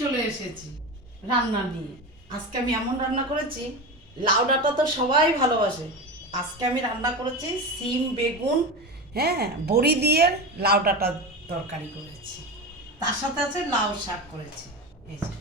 চলে এসেছি রান্না নিয়ে। আজকে আমি এমন রান্না করেছি, লাউ ডাঁটা তো সবাই ভালোবাসে। আজকে আমি রান্না করেছি সিম বেগুন, হ্যাঁ, বড়ি দিয়ে লাউ ডাঁটা তরকারি করেছি। তার সাথে আছে লাউ শাক করেছি, এই যে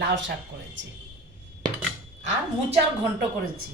লাউ শাক করেছি। আর মোচার ঘন্ট করেছি।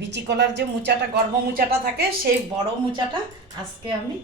বিচি কলার যে মোচাটা, গর্ভ মোচাটা থাকে, সেই বড় মোচাটা আজকে আমি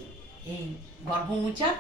এই গর্ভ মোচার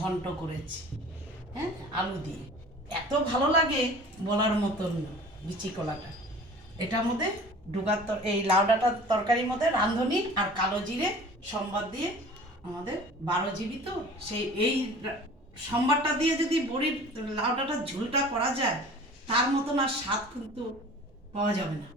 ঘন্ট করেছি, হ্যাঁ, আলু দিয়ে। এত ভালো লাগে বলার মতন না। বিচি কলাটা এটার মধ্যে এই লাউ ডাঁটার তরকারির মধ্যে রাঁধুনি আর কালো জিরে সম্বার দিয়ে, আমাদের 12 জিবি তো সেই সম্বারটা দিয়ে যদি বড়ির লাউ ডাঁটার ঝোলটা করা যায়, তার মতন আর স্বাদ কিন্তু পাওয়া যাবে না।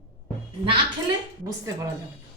না খেলে বুঝতে পারা যাবে না।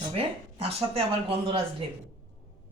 তবে তার সাথে আবার গন্ধরাজ লেবু,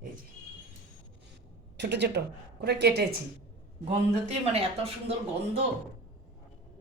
এই যে ছোট ছোট করে কেটেছি। গন্ধতে মানে এত সুন্দর গন্ধ,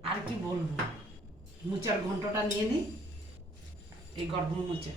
আর কি বলবো। মোচার ঘন্টটা নিয়ে নিই, এই গর্ভ মোচা।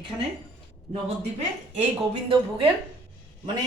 এখানে নবদ্বীপে এই গোবিন্দ ভোগের মানে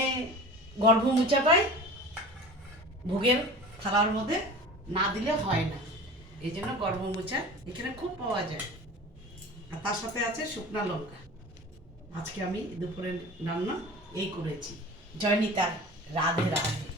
গর্ভ মোচাটাই ভোগের থালার মধ্যে না দিলে হয় না। এই জন্য গর্ভ মোচা এখানে খুব পাওয়া যায়। আর তার সাথে আছে শুকনা লঙ্কা। আজকে আমি দুপুরের রান্না এই করেছি। জয়নিতা, রাধে রাধে।